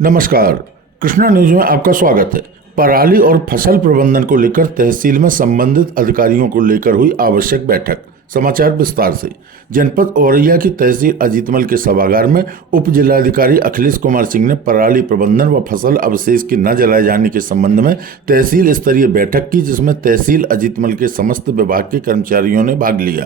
नमस्कार। कृष्णा न्यूज में आपका स्वागत है। पराली और फसल प्रबंधन को लेकर तहसील में संबंधित अधिकारियों को लेकर हुई आवश्यक बैठक। समाचार विस्तार से। जनपद औरैया की तहसील अजीतमल के सभागार में उप जिलाधिकारी अखिलेश कुमार सिंह ने पराली प्रबंधन व फसल अवशेष के न जलाए जाने के संबंध में तहसील स्तरीय बैठक की, जिसमें तहसील अजीतमल के समस्त विभाग के कर्मचारियों ने भाग लिया।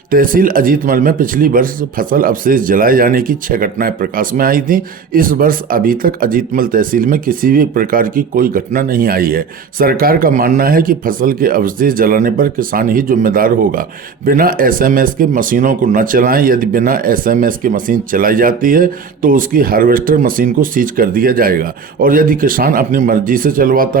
तहसील अजीतमल में पिछली वर्ष फसल अवशेष जलाए जाने की 6 घटनाएं प्रकाश में आई थीं। इस वर्ष अभी तक अजीतमल तहसील में किसी भी प्रकार की कोई घटना नहीं आई है। सरकार का मानना है कि फसल के अवशेष जलाने पर किसान ही जिम्मेदार होगा। बिना एसएमएस के मशीनों को न चलाएं। यदि बिना एसएमएस के मशीन चलाई जाती है तो उसकी हार्वेस्टर मशीन को सीज कर दिया जाएगा, और यदि किसान अपनी मर्जी से चलवाता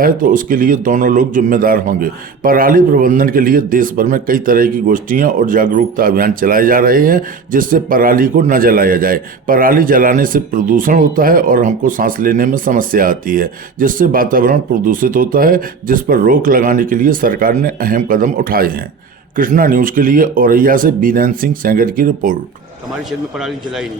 है तो उसके लिए दोनों लोग जिम्मेदार होंगे। पराली प्रबंधन के लिए देश भर में कई तरह की गोष्ठियां और जागरूकता अभियान चलाए जा रहे हैं, जिससे पराली को न जलाया जाए। पराली जलाने से प्रदूषण होता है और हमको सांस लेने में समस्या आती है, जिससे वातावरण प्रदूषित होता है, जिस पर रोक लगाने के लिए सरकार ने अहम कदम उठाए हैं। कृष्णा न्यूज के लिए औरैया से बीरेन्द्र सिंह सेंगर की रिपोर्ट। हमारे क्षेत्र में पराली जलाई नहीं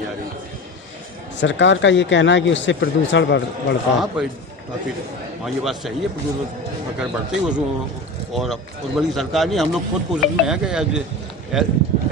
जा रही। सरकार का ये कहना है कि उससे प्रदूषण बढ़ता है। हाँ, ये बात सही है। प्रदूषण अगर बढ़ते ही और बल्कि सरकार नहीं, हम लोग खुद कोशिश में है कि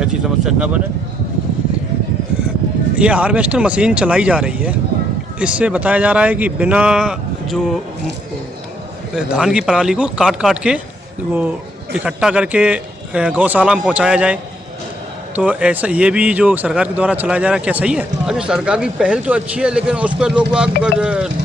ऐसी समस्या न बने। ये हार्वेस्टर मशीन चलाई जा रही है। इससे बताया जा रहा है कि बिना जो धान की पराली को काट के वो इकट्ठा करके गौशाला में पहुंचाया जाए, तो ऐसा ये भी जो सरकार के द्वारा चलाया जा रहा है, क्या सही है? अरे सरकार की पहल तो अच्छी है, लेकिन उस पर लोग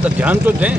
ध्यान तो दें।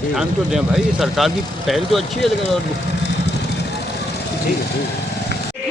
ध्यान तो दें भाई, सरकार की पहल तो अच्छी है, लेकिन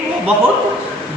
वो बहुत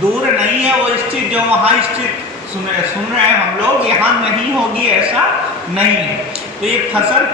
दूर नहीं है। वो स्थित जो वहाँ स्थित सुन रहे हैं हम लोग, यहाँ नहीं होगी ऐसा नहीं है। तो ये फसल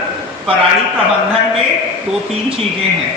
पराली प्रबंधन में 2-3 चीज़ें हैं।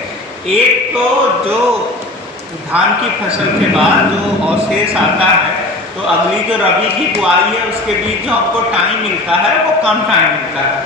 एक तो जो धान की फसल के बाद जो अवशेष आता है, तो अगली जो रबी की बुआई है उसके बीच जो हमको टाइम मिलता है वो कम टाइम मिलता है।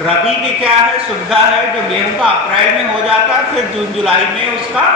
रबी में क्या है, सुविधा है, जो गेहूं का अप्रैल में हो जाता है, फिर जून जुलाई में उसका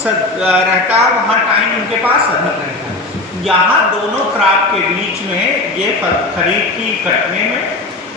रहता है, वहाँ टाइम उनके पास अधिक रहता है। यहाँ दोनों क्रॉप के बीच में ये खरीफ की कटने में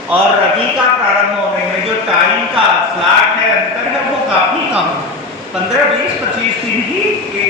और रबी का प्रारंभ होने में जो टाइम का स्लॉट है, अंतर है, वो काफ़ी कम है। 15, 20, 25 दिन ही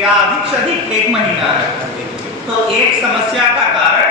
या अधिक से अधिक 1 महीना है। तो एक समस्या का कारण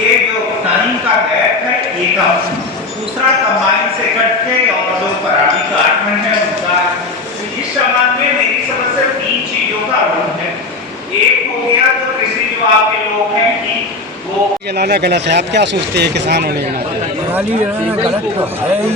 ये जो टाइम का गैप है ये कम। दूसरा, कंबाइन से कट के और जो पराली काटना है उनका। इस संबंध में मेरी समझ से 3 चीजों का रोल है। एक हो गया तो कृषि विभाग के लोग हैं कि वो जलाना गलत है। आप क्या सोचते हैं किसान होने के नाते? पराली जलाना गलत तो है ही,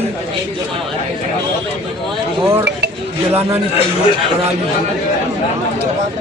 और जलाना नहीं चाहिए पराली।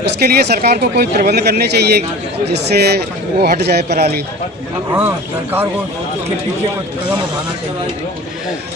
उसके लिए सरकार को कोई प्रबंध करने चाहिए जिससे वो हट जाए पराली। हाँ, सरकार को इसके पीछे कुछ कदम उठाना चाहिए।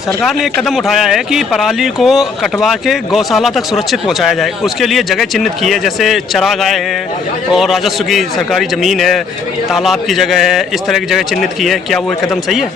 सरकार ने एक कदम उठाया है कि पराली को कटवा के गौशाला तक सुरक्षित पहुंचाया जाए। उसके लिए जगह चिन्हित की है, जैसे चरागाह हैं और राजस्व की सरकारी ज़मीन है, तालाब की जगह है, इस तरह की जगह चिन्हित की है। क्या वो एक कदम सही है?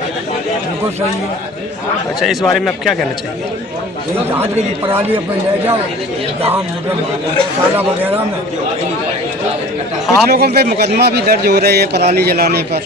बिल्कुल सही है। अच्छा, इस बारे में आप क्या कहना चाहिए? जहाँ की पराली अपने ले जाओ, जहाँ गौशाला वगैरह में। आप लोगों पे मुकदमा भी दर्ज हो रहे हैं पराली जलाने पर।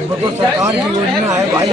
वो तो सरकार की योजना है भाई।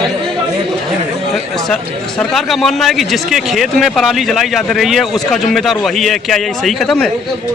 सरकार का मानना है कि जिसके खेत में पराली जलाई जाती रही है उसका जिम्मेदार वही है। क्या यही सही कदम है?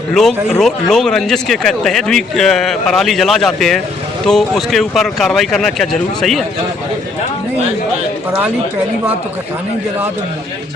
लोग रंजिश के तहत भी पराली जला जाते हैं, तो उसके ऊपर कार्रवाई करना क्या जरूर सही है? नहीं, पराली पहली बात तो किसान ही जला, तो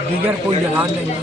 दीगर कोई जला नहीं है।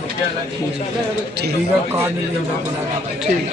दीगर कार नहीं जला। ठीक।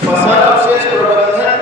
फसल अवशेष प्रबंधन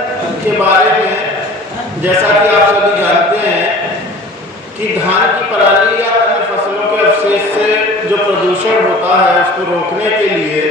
के बारे में जैसा कि आप सभी जानते हैं कि धान की पराली या अन्य फसलों के अवशेष से जो प्रदूषण होता है उसको रोकने के लिए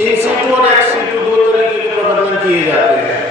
इन सीटू और एक्स सीटू 2 तरीके के प्रबंधन किए जाते हैं।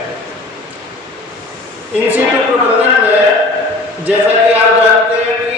इन सीटू प्रबंधन में जैसा कि आप जानते हैं कि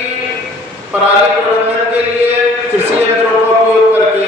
पराली प्रबंधन के लिए कृषि यंत्रों का उपयोग करके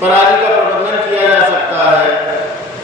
पराली का प्रबंधन किया जा सकता है।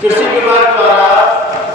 कृषि विभाग द्वारा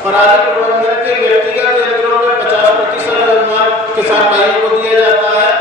पराली प्रबंधन के व्यक्तिगत यंत्रों में 50% अनुदान किसान भाइयों को दिया जाता है।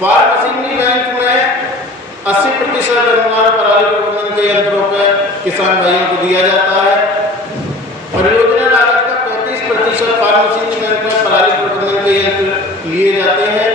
फार्म मशीनरी बैंक में 80% अनुदान पराली प्रबंधन के यंत्रों पर किसान भाइयों को दिया जाता है। परियोजना लागत का 35% फार्म मशीनरी में पराली प्रबंधन के यंत्र लिए जाते हैं।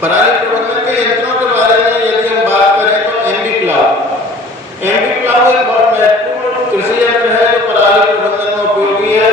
पराली प्रबंधन के यंत्रों के बारे में यदि हम बात करें तो एमबी प्लाव एक बहुत महत्वपूर्ण कृषि यंत्र है जो पराली प्रबंधन में उपयोगी है।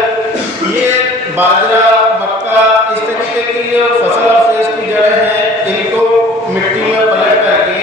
ये बाजरा, मक्का, इस तरीके की जो फसल अवशेष की जड़ें हैं इनको मिट्टी में पलट करके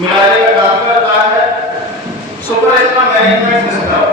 मिलाने का काम करता है। सुपर मैनेजमेंट सिस्टम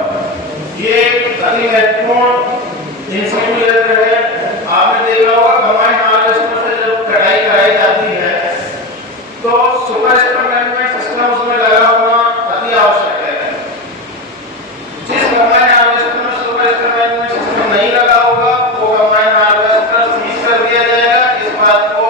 ये अति महत्वपूर्ण इंस्ट्रूमेंट यंत्र है। आपने देखा होगा कंबाइन हार्वेस्टर से जब कटाई कराई जाती है तो सुपर मैनेजमेंट सिस्टम उसमें लगा होना अति आवश्यक है। जिस कंबाइन हार्वेस्टर में सुपर मैनेजमेंट सिस्टम नहीं लगा होगा वो कंबाइन हार्वेस्टर सीज कर दिया जाएगा। इस बात को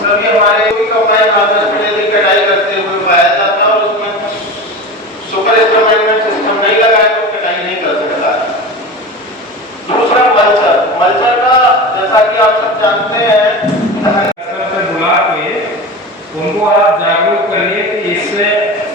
सभी हमारे कंबाइन हार्वेस्टर यदि कटाई करते हुए पाया जाता है और उसमें सुपर मैनेजमेंट सिस्टम नहीं लगा है तो कटाई नहीं कर सकता। दूसरा मल्चर का जैसा कि आप सब जानते हैं बुला के उनको आप जागरूक करिए कि इससे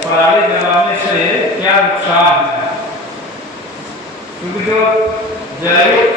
पराली जलाने से क्या नुकसान है, क्योंकि जो जैविक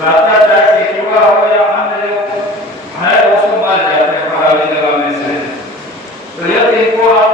रास्ता चाहे केचुआ हो या अन्य जो है वो सब मर जाते हैं पराली जलाने से। तो यदि इनको आप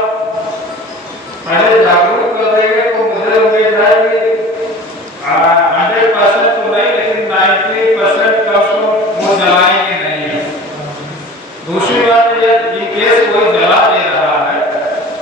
पहले जागरूक कर देंगे तो मुझे उम्मीद है कि 100% तो नहीं लेकिन 90% का वो जलाएंगे नहीं। दूसरी बात ये केस कोई जला दे रहा है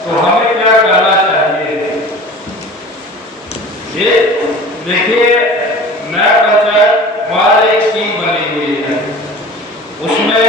तो हमें क्या करना चाहिए। ये देखिए नया पंचायत वाला एक टीम बनी हुई है, उसमें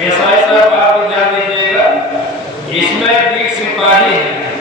एसआई साहब आप भी ध्यान दीजिएगा। इसमें 20 सिपाही हैं,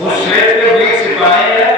उस क्षेत्र के 20 सिपाही हैं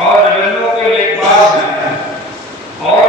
और रेवेन्यू के लेखपाल हैं और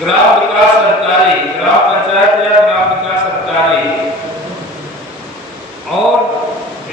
ग्राम विकास अधिकारी, ग्राम पंचायत या ग्राम विकास अधिकारी और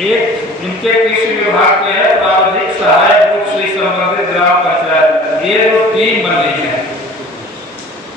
एक इनके कृषि विभाग के है प्रावधानिक सहायक रूप से संबंधित ग्राम पंचायत। ये जो टीम बनी है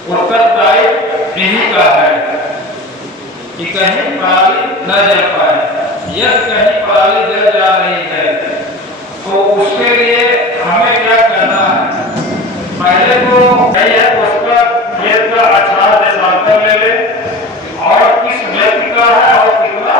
उत्तरदायित्व इन्हीं का है कि कहीं पराली न जल पाए। यदि कहीं पराली जल जा रही है तो उसके लिए हमें क्या करना है। पहले तो उसका खेत का अच्छा देशांतर ले ले और किस व्यक्ति का है और कितना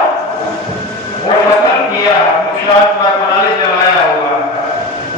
वो फसल किया है, नुकसान पराली जलाया हुआ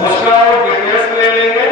उसका वो डिटेल्स ले लेंगे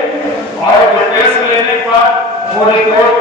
और डिटेल्स लेने के बाद वो रिपोर्ट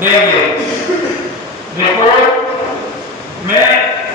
देंगे। रिपोर्ट में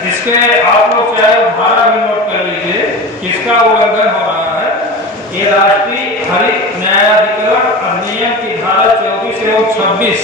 इसके आप लोग चाहे धारा भी नोट कर लीजिए किसका उल्लंघन हो रहा है। ये राष्ट्रीय हरित न्यायाधिकरण अधिनियम की धारा 24 एवं 26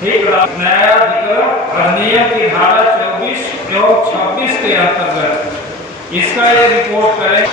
ठीक न्यायाधिकरण अधिनियम की धारा 24 एवं 26 के अंतर्गत इसका ये रिपोर्ट करें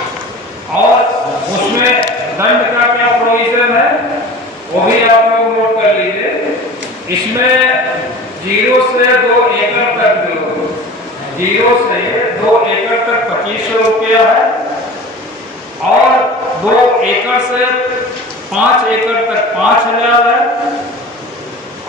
और उसमें दंड का क्या प्रोविजन है वो भी आप लोग नोट कर लीजिए। इसमें 0 से 2 एकड़ तक 0 से 2 एकड़ तक 2500 रुपया है और 2 एकड़ से 5 एकड़ तक 5000 है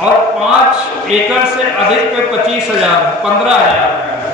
और 5 एकड़ से अधिक पे 25,000 15,000 है।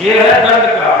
ये है दंड का।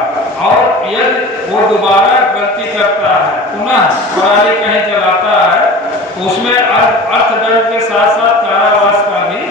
और यदि वो दोबारा गलती करता है पुनः पराली कहीं जलाता है तो उसमें अर्थदंड के साथ साथ कारावास का भी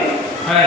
है।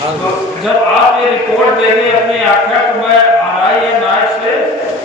तो जब आप ये रिपोर्ट देंगे अपनी आख्या तो मैं RI या नायब से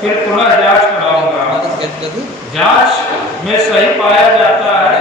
फिर पुनः जांच कराऊंगा। जांच में सही पाया जाता है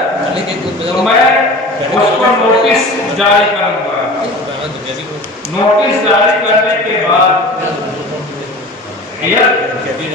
तो मैं उसको नोटिस जारी करूंगा। नोटिस जारी करने के बाद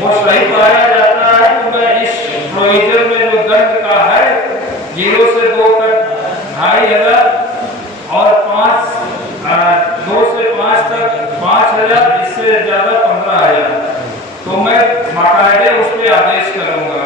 वो सही पाया जाता है तो मैं इस प्रोविजन में जो दंड का है 0 से 2 तक 2,500 और 2 से 5 तक 5,000 इससे ज्यादा 15,000 तो मैं बाकायदे उस पर आदेश करूंगा।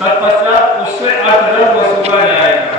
तत्पश्चात उससे अर्थदंड वसूला जाएगा।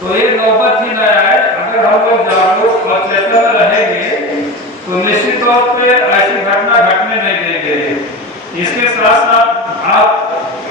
तो ये नौबत ही न आए। अगर हम लोग जागरूक और चेतन रहेंगे तो निश्चित तौर पे ऐसी घटना घटने नहीं देंगे। इसके साथ साथ आप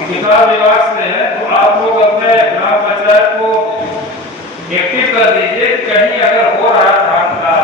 विकास विभाग से हैं तो आप लोग अपने ग्राम पंचायत को एक्टिव कर दीजिए। कहीं अगर हो रहा धान का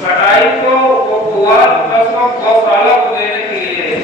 कटाई को वो कुआ उसको गौशाला को देने के लिए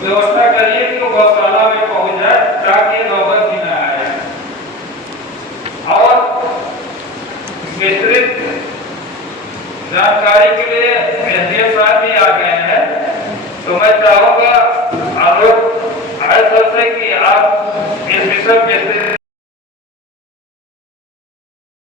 व्यवस्था करिए कि वो गौशाला में पहुंच जाए ताकि